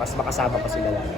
mas makasama pa sila lagi.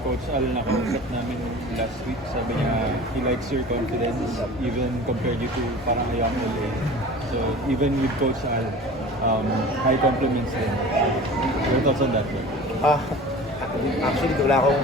Coach Al, nakausap namin last week, sabi niya he likes your confidence even compared you to parang a young LA. So even with Coach Al, high compliments din. Your thoughts on that? Actually, wala akong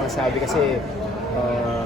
masabi kasi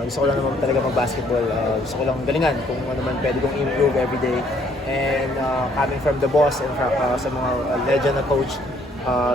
gusto ko lang naman talaga mag-basketball. Gusto ko lang galingan kung ano man pwede kong improve everyday. And coming from the boss and from, sa mga legend na coach,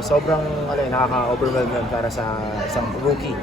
sobrang nakaka-overwhelm yun para sa isang rookie.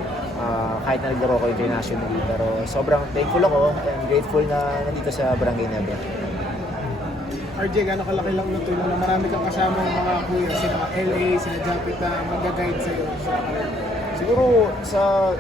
Kahit na naglaro ko internationally. Pero sobrang thankful ako and grateful na nandito sa Barangay Nebra. RJ, gano'ng kalaki lang yung tulong na marami kang kasama ng mga kuya, sila LA, sila Japit na mag-guide sa'yo. Siguro sa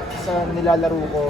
nilalaro ko,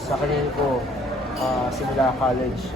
sa career ko, simula college,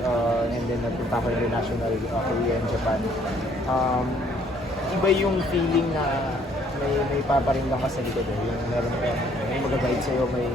and then nagpunta ako international, Korea and Japan. Iba yung feeling na may paparin lang ka sa likod. Yung meron ka, may mag-guide sa'yo, may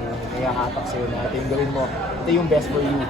hahatak sa'yo na ito yung gawin mo, ito yung best for you.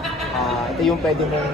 Ito yung pwede mong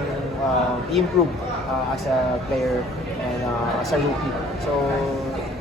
improve as a player and as a rookie. So,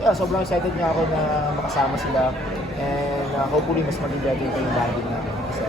yeah, sobrang excited nga ako na makasama sila and hopefully mas maging better pa yung banding natin sa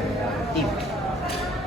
team.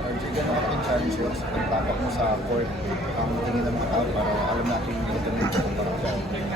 RJ, gano'n ka yung challenge mo sa pagtapak mo sa court ang tingin ng mga tao para alam natin yung determined ko para sa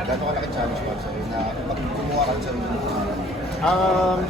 gano'n ka laki challenge mo sa'yo na kumuha ka sa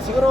siguro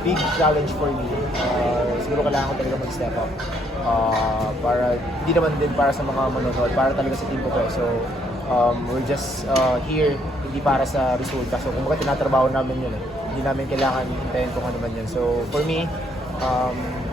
big challenge for me. Siguro kailangan ko talaga mag-step up. Para hindi naman din para sa mga manonood, para talaga sa team ko to. So we're just here hindi para sa resulta. So kung bakit tinatrabaho namin yun, hindi namin kailangan hintayin kung ano man yun. So for me,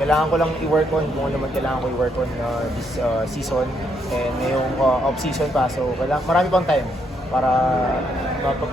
kailangan ko lang i-work on kung ano man kailangan ko i-work on this season and ngayong off-season pa. So marami pang time para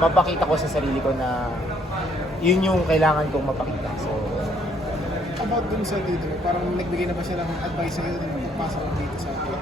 mapakita ko sa sarili ko na yun yung kailangan kong mapakita. So About dun sa dito, parang nagbigay na ba siya ng advice sa'yo nung magpasok ko dito sa atin?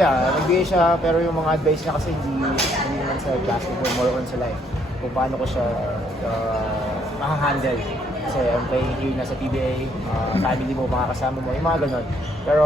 yeah, nagbigay siya pero yung mga advice niya kasi hindi naman sa basketball, more on sa life. Kung paano ko siya makahandle. Kasi I'm playing here na sa PBA, family mo, mga kasama mo, yung mga ganun. Pero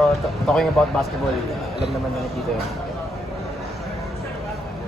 talking about basketball, alam naman na dito yun.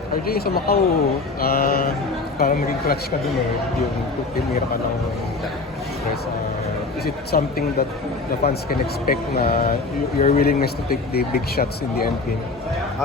RJ, sa Macau, parang maging clutch ka dun yung tinira ka ng stress. Is it something that the fans can expect na your willingness to take the big shots in the end game?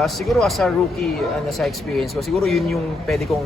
Siguro as a rookie, sa experience ko, siguro yun yung pwede kong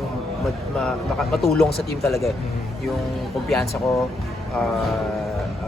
matulong sa team talaga. Yung kumpiyansa ko,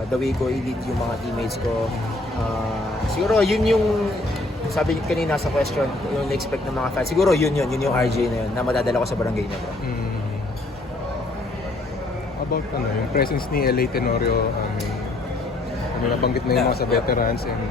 the way ko i-lead yung mga teammates ko. Siguro yun yung sabi kanina sa question, yung na-expect ng mga fans. Siguro yun yung RJ na yun, na madadala ko sa Barangay Nebra. About yung presence ni LA Tenorio, nabanggit na yung mga sa veterans, and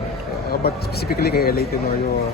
about specifically kay LA Tenorio,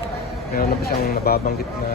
meron na ba siyang nababanggit na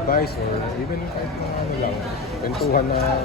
advice or even kahit mga lang, kwentuhan na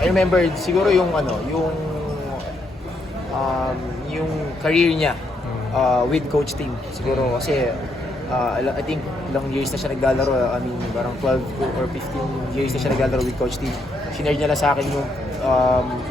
I remember siguro yung yung career niya with Coach Tim. Siguro kasi I think ilang years na siya naglalaro. I mean, parang 12 or 15 years na siya naglalaro with Coach Tim. Sinare niya lang sa akin yung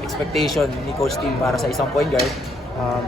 expectation ni Coach Tim para sa isang point guard.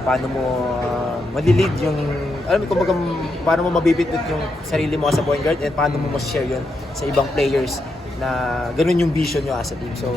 Paano mo madilid yung, kumbaga, paano mo mabibitbit yung sarili mo as a point guard and paano mo ma-share yun sa ibang players na ganun yung vision nyo as a team. So,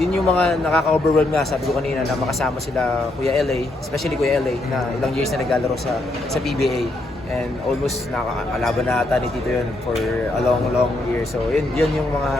yun yung mga nakaka-overwhelm nga, sabi ko kanina, na makasama sila Kuya LA, especially Kuya LA, na ilang years na naglalaro sa PBA. And almost nakakalaban na ata ni Tito yun for a long year. So yun yung mga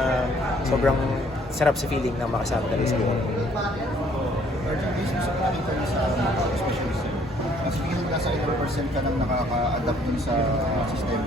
sobrang sarap sa feeling na makasama talaga sa buwan. Mas tingin mo nasa 80% ka nang nakaka-adapt dun sa system?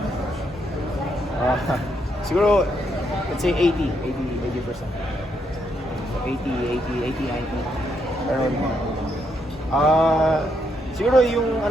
Siguro, let's say 80%. 80, 90. Pero siguro yung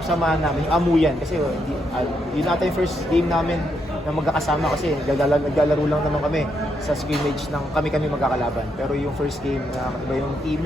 samahan namin, yung amuyan kasi yun ata yung first game namin na magkakasama kasi naglalaro lang naman kami sa scrimmage ng kami magkakalaban. Pero yung first game na iba yung team,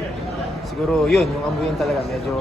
siguro yun, yung amuyan talaga medyo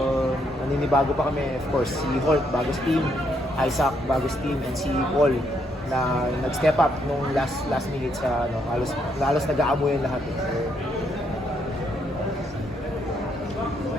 naninibago pa kami. Of course, si Holt bagos team, Isaac bagos team, and si Paul na nag-step up nung last minute sa halos nag-aamuyan lahat.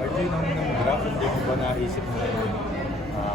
RJ, nung draft, hindi mo ba naisip mo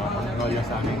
manunol yung sa aming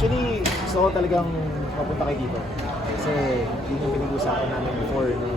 Actually, gusto ko talagang mapunta kay dito. Kasi yun yung pinag-usapan namin before nung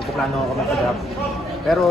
pupuplano ako mag-draft. Pero,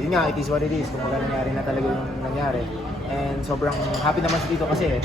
yun nga, it is what it is. Kung nangyari na talaga yung nangyari. And sobrang happy naman siya dito kasi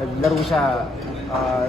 naglaro siya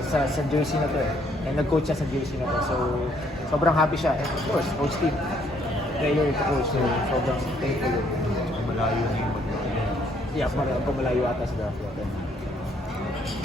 sa jersey na to eh. And nag-coach siya sa jersey na to. So, sobrang happy siya. And of course, coach team. Player to coach. So, sobrang thankful yun. Malayo na yung Yeah, malayo ata sa draft natin.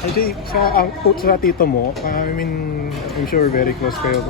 Jay, sa tito mo, I mean, I'm sure very close kayo.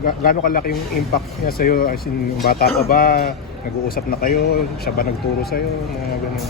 Gaano kalaki yung impact niya sa'yo? As in, bata ka ba? Nag-uusap na kayo? Siya ba nagturo sa'yo? Mga ganun.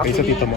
Kayo sa tito mo?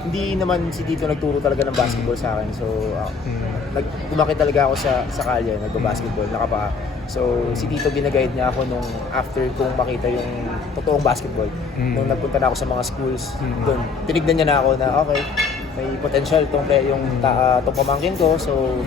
Hindi naman si Tito nagturo talaga ng basketball sa akin. So, lumaki talaga ako sa kalye, nagbabasketball, nakapa. So, si Tito ginaguide niya ako nung after kong makita yung totoong basketball. Nung nagpunta na ako sa mga schools, doon, tinignan niya na ako na okay, may potential tong pamangkin ko. So,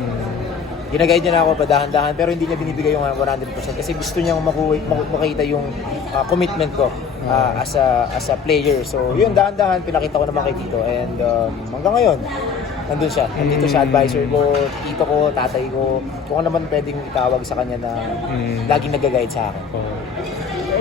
ginaguide niya na ako padahan-dahan pero hindi niya binibigay yung 100% kasi gusto niyang makita yung commitment ko as a player. So, yun, dahan-dahan pinakita ko naman kay Tito and hanggang ngayon, nandun siya. Nandito siya, advisor ko, tito ko, tatay ko. Kung ano naman pwedeng itawag sa kanya na laging nag-guide sa akin.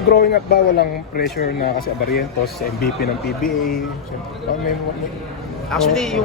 Growing up ba, walang pressure na kasi Barrientos, MVP ng PBA? Actually,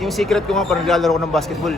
yung secret ko nga parang naglalaro ko ng basketball,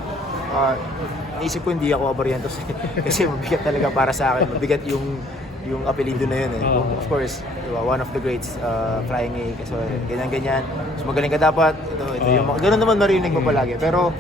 naisip ko hindi ako Barrientos kasi mabigat talaga para sa akin. Mabigat yung apelido na yun eh. Of course, diba, one of the greats, Flying A. So, ganyan-ganyan. So, magaling ka dapat. Ito yung ganun naman marinig mo palagi. Pero,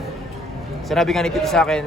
sinabi nga ni Tito sa akin,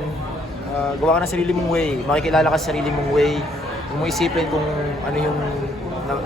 gawa ka ng sarili mong way. Makikilala ka sa sarili mong way. Kung mo isipin kung ano yung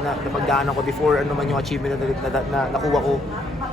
napagdaanan ko before, ano man yung achievement na nakuha ko,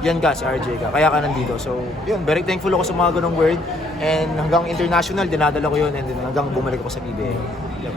yan ka, si RJ ka. Kaya ka nandito. So, yun, very thankful ako sa mga ganong word. And hanggang international, dinadala ko yun. And then hanggang bumalik ako sa PBA. Yep.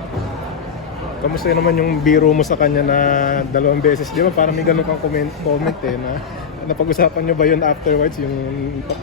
Kamusta naman yung biro mo sa kanya na 2 beses? Di ba parang may ganun kang comment eh na napag-usapan nyo ba yun afterwards yung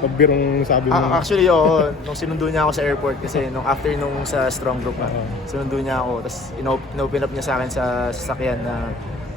pagbirong sabi mo? Actually, oo. Nung sinundo niya ako sa airport kasi nung after nung sa strong group na, sinundo niya ako. Tapos in-open up niya sa akin sa sasakyan na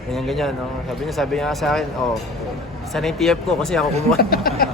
ganyan-ganyan. No? Sabi niya sa akin, sana yung TF ko kasi ako kumuha.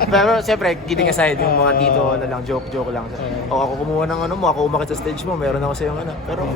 Pero siyempre, kidding aside, yung mga tito na lang, joke lang. Ako kumuha ng ano mo, ako umakit sa stage mo, meron ako sa yung ano. Pero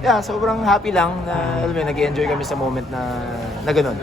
yeah, sobrang happy lang na alam mo, nag-enjoy kami sa moment na ganun.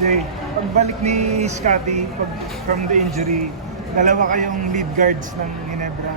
Jay, pagbalik ni Scotty from the injury, dalawa kayong lead guards ng Ginebra.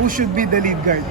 Who should be the lead guard?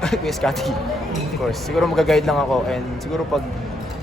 Kuya Scotty, of course. Siguro mag-guide lang ako and siguro pag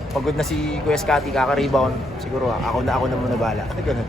pagod na si Kuya Scotty, kaka-rebound, siguro ako na muna bala. Ganun.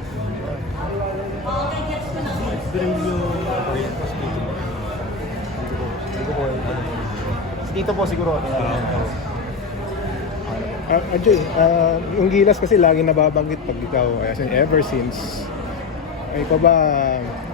Si Tito po siguro. Ajay, yung Gilas kasi lagi nababanggit pag ikaw, as in ever since. Ay pa ba,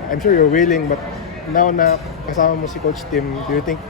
I'm sure you're willing, but now na kasama mo si Coach Tim, do you think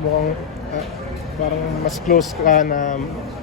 mukhang parang mas close ka na,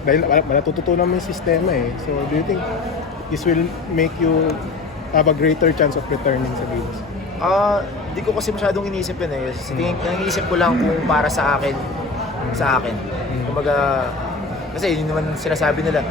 dahil natututunan mo yung sistema eh. So do you think this will make you have a greater chance of returning sa Gilas? Di ko kasi masyadong iniisip yun eh. Iniisip ko lang kung para sa akin. Kumbaga, kasi yun naman sinasabi nila,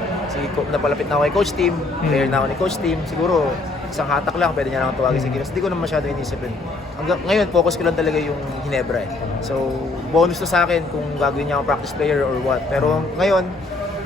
napalapit na ako kay Coach Tim, player na ako ni Coach Tim, siguro isang hatak lang, pwede niya lang tawagin sa Gilas. Hindi ko naman masyadong inisip yun. Ngayon, focus ko lang talaga yung Ginebra eh. So, bonus to sa akin kung gagawin niya akong practice player or what. Pero ngayon,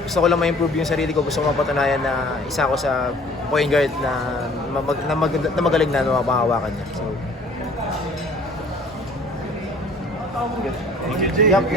gusto ko lang ma-improve yung sarili ko. Gusto ko mapatunayan na isa ako sa point guard na magaling na mahawakan niya. So, Thank you, Jay.